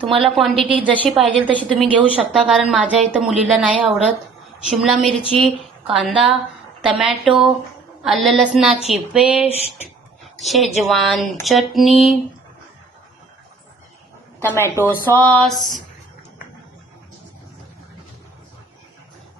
तुम्हाला क्वांटिटी जशी पाहिजे तशी तुम्ही घेऊ शकता, कारण माझ्या इथं मुलीला नाही आवडत. शिमला मिरची, कांदा, टमॅटो, आलं लसणाची पेस्ट, शेजवान चटणी, tomato sauce,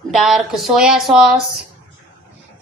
dark soya sauce,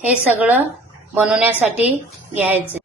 हे सगळं बनवण्यासाठी घ्यायचं.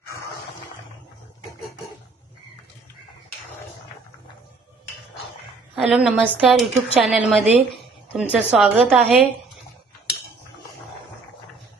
हॅलो, नमस्कार. यूट्यूब चॅनलमध्ये तुमचं स्वागत आहे.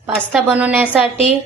पास्ता बनवण्यासाठी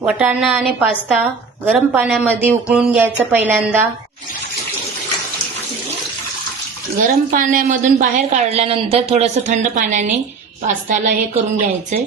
वाटाणा आणि पास्ता गरम पाण्यामध्ये उकळून घ्यायचं. पहिल्यांदा गरम पाण्यामधून बाहेर काढल्यानंतर थोडंसं थंड पाण्याने पास्ताला हे करून घ्यायचंय.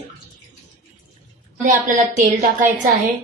आपल्याला तेल टाकायचं आहे,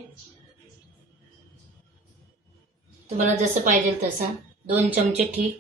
तुम्हाला जसं पाहिजे तसं, 2 चमचे ठीक.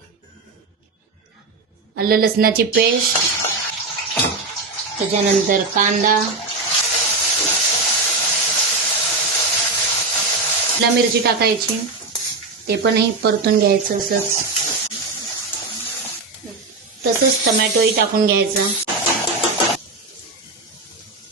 आलं लसणाची पेस्ट, त्याच्यानंतर कांदा, शिमला मिरची टाकायची, ते पण ही परतून घ्यायचं. तसंच टमॅटोही टाकून घ्यायचा.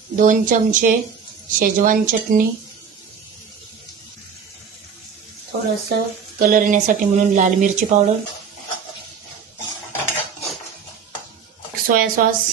2 चमचे शेजवान चटणी, थोडंसं कलर येण्यासाठी म्हणून लाल मिरची पावडर, सोया सॉस.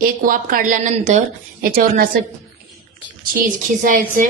एक वाफ काढल्यानंतर याच्यावर असं चीज खिसायचे.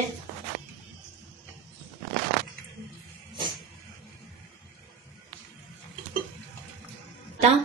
आता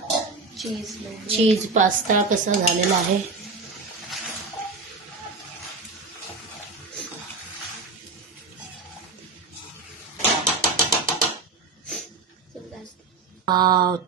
चीज पास्ता कसा झालेला आहे.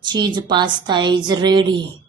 चीज पास्ता इज रेडी.